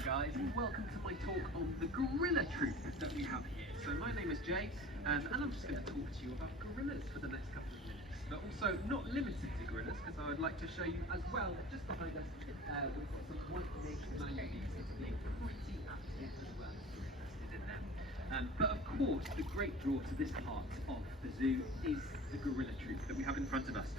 Guys, and welcome to my talk on the gorilla troop that we have here. So my name is Jay, and I'm just going to talk to you about gorillas for the next couple of minutes, but also not limited to gorillas, because I would like to show you as well that just behind us we've got some white-necked manatees being pretty active as well if you're interested in them. But of course, the great draw to this part of the zoo is the gorilla troop that we have in front of us.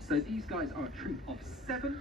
So these guys are a troop of 7.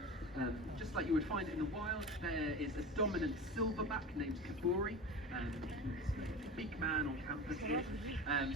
Just like you would find in the wild, there is a dominant silverback named Kaburi, who's a big man on campus here.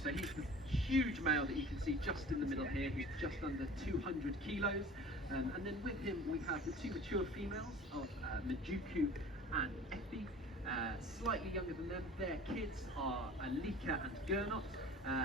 So he's the huge male that you can see just in the middle here, who's just under 200 kilos. And then with him we have the 2 mature females of Majuku and Effie. Slightly younger than them, their kids are Alika and Gernot.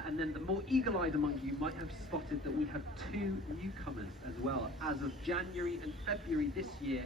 And then the more eagle-eyed among you might have spotted that we have 2 newcomers as well. As of January and February this year,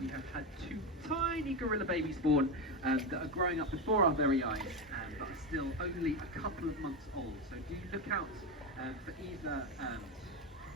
we have had 2 tiny gorilla babies born that are growing up before our very eyes, but are still only a couple of months old. So do look out for either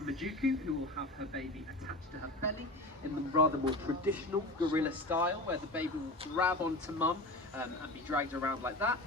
Majuku, who will have her baby attached to her belly in the rather more traditional gorilla style, where the baby will grab onto mum and be dragged around like that.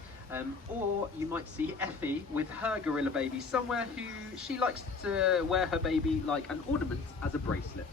Or you might see Effie with her gorilla baby somewhere, who she likes to wear her baby like an ornament as a bracelet.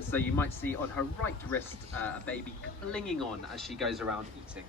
So you might see on her right wrist a baby clinging on as she goes around eating.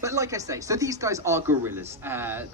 But like I say, so these guys are gorillas.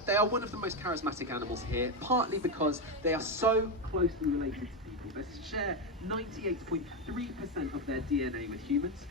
They are one of the most charismatic animals here, partly because they are so closely related to people. They share 98.3% of their DNA with humans,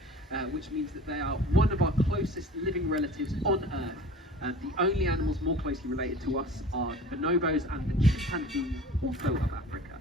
which means that they are one of our closest living relatives on Earth. The only animals more closely related to us are the bonobos and the chimpanzees, also of Africa,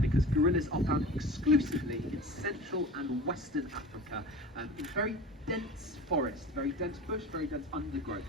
because gorillas are found exclusively in Central and Western Africa, in very dense forest, very dense bush, very dense undergrowth.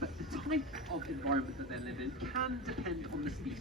But the type of environment that they live in can depend on the species.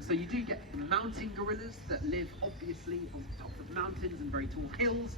So you do get mountain gorillas that live obviously on top of mountains and very tall hills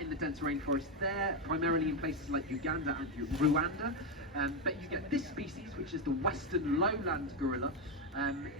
in the dense rainforest there, primarily in places like Uganda and Rwanda. But you get this species, which is the western lowland gorilla,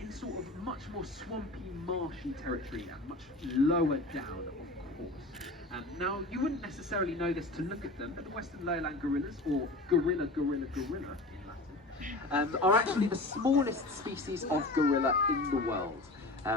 in sort of much more swampy, marshy territory and much lower down, of course. Now, you wouldn't necessarily know this to look at them, but the western lowland gorillas, or gorilla in Latin, are actually the smallest species of gorilla in the world.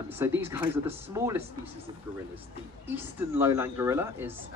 So these guys are the smallest species of gorillas. The eastern lowland gorilla is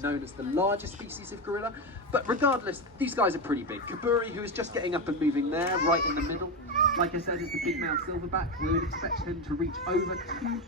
known as the largest species of gorilla, but regardless, these guys are pretty big. Kaburi, who is just getting up and moving there, right in the middle, like I said, is the big male silverback. We would expect him to reach over 200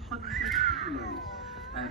kilos.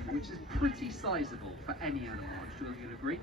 Which is pretty sizable for any animal, I'm sure you'll agree.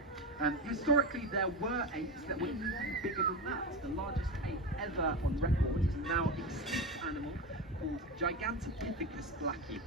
Historically, there were apes that were even bigger than that. The largest ape ever on record is a now extinct animal called Gigantopithecus blacki,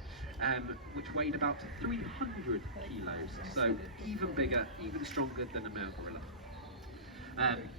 which weighed about 300 kilos, so even bigger, even stronger than a male gorilla.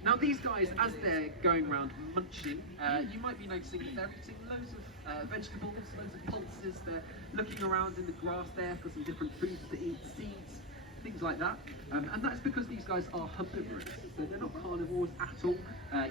Now these guys, as they're going around munching, you might be noticing that they're eating loads of vegetables, loads of pulses. They're looking around in the grass there for some different foods to eat, seeds, things like that. And that's because these guys are herbivorous, so they're not carnivores at all.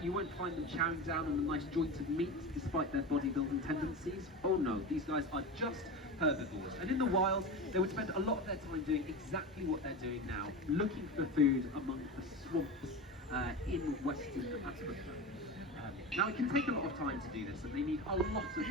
You won't find them chowing down on a nice joint of meat, despite their bodybuilding tendencies. Oh no, these guys are just herbivores. And in the wild, they would spend a lot of their time doing exactly what they're doing now, looking for food among the swamps in Western Africa. Now it can take a lot of time to do this, and they need a lot of food.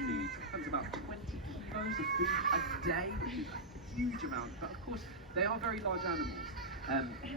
Sometimes about 20 kilos of food a day, which is a huge amount, but of course they are very large animals.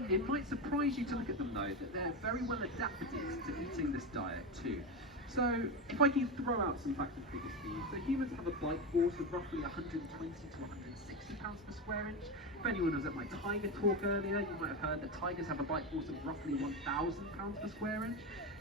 It might surprise you to look at them though, that they're very well adapted to eating this diet too. So if I can throw out some facts and figures for you, so humans have a bite force of roughly 120 to 160 pounds per square inch. If anyone was at my tiger talk earlier, you might have heard that tigers have a bite force of roughly 1,000 pounds per square inch.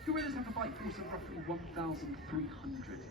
Gorillas have a bite force of roughly 1,300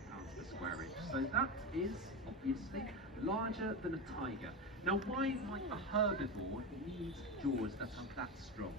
pounds per square inch. So that is, obviously, larger than a tiger. Now, why might a herbivore need jaws that are that strong?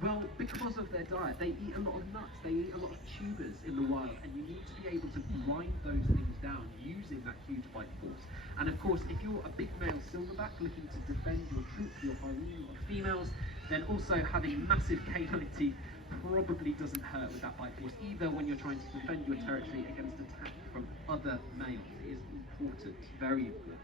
Well, because of their diet. They eat a lot of nuts, they eat a lot of tubers in the wild, and you need to be able to grind those things down using that huge bite force. And of course, if you're a big male silverback looking to defend your troop, your harem of females, then also having massive canine teeth probably doesn't hurt with that bite force, either when you're trying to defend your territory against attack from other males. It is important, very important.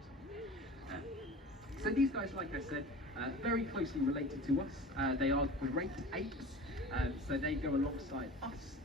So these guys, like I said, very closely related to us. They are great apes, so they go alongside us.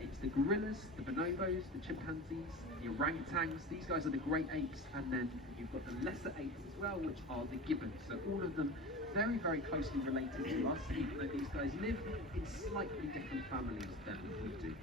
It's the gorillas, the bonobos, the chimpanzees, the orangutans. These guys are the great apes, and then you've got the lesser apes as well, which are the gibbons. So all of them very, very closely related to us, even though these guys live in slightly different families than we do.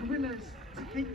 Gorillas tend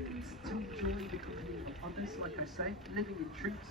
to enjoy the company of others, like I say, living in troops.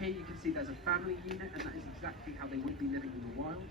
Here you can see there's a family unit, and that is exactly how they would be living in the wild.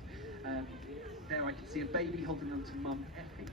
There I can see a baby holding on to mum Effie,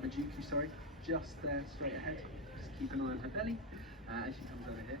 Majuku, sorry, just there, straight ahead. Just keep an eye on her belly as she comes over here.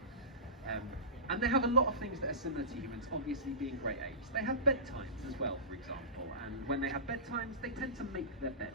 And they have a lot of things that are similar to humans, obviously being great apes. They have bedtimes as well, for example, and when they have bedtimes, they tend to make their beds.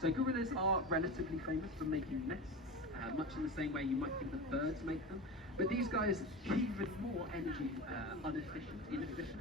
So gorillas are relatively famous for making nests, much in the same way you might think that birds make them. But these guys, even more energy inefficient.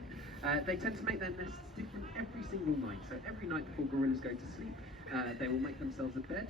They tend to make their nests different every single night. So every night before gorillas go to sleep, they will make themselves a bed.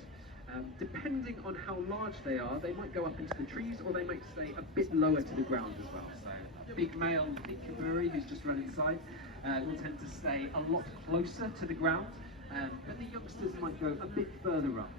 Depending on how large they are, they might go up into the trees, or they might stay a bit lower to the ground as well. So big male Ikeburi, who's just run inside, will tend to stay a lot closer to the ground, but the youngsters might go a bit further up.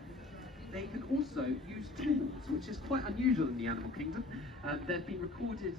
They can also use tools, which is quite unusual in the animal kingdom. They've been recorded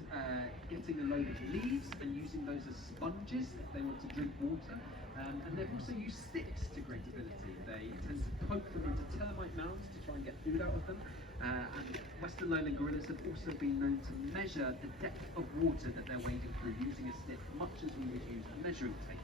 getting a load of leaves and using those as sponges if they want to drink water. And they've also used sticks to great ability. They tend to poke them into termite mounds to try and get food out of them. And Western lowland gorillas have also been known to measure the depth of water that they're wading through using a stick, much as we would use a measuring tape.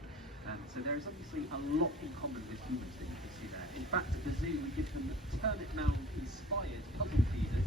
So there is obviously a lot in common with humans that you can see there. In fact, at the zoo we give them termite mound inspired puzzle feeders,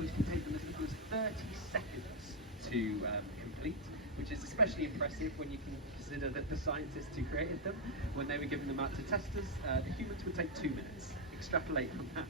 which can take them as little as 30 seconds to complete, which is especially impressive when you can consider that the scientists who created them, when they were giving them out to testers, the humans would take 2 minutes. Extrapolate from that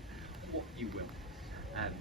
what you will.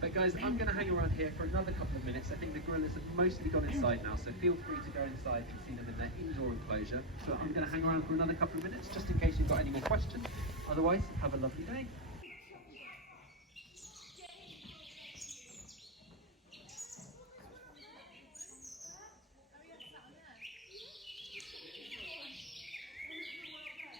But guys, I'm going to hang around here for another couple of minutes. I think the gorillas have mostly gone inside now, so feel free to go inside and see them in their indoor enclosure. But I'm going to hang around for another couple of minutes, just in case you've got any more questions. Otherwise, have a lovely day.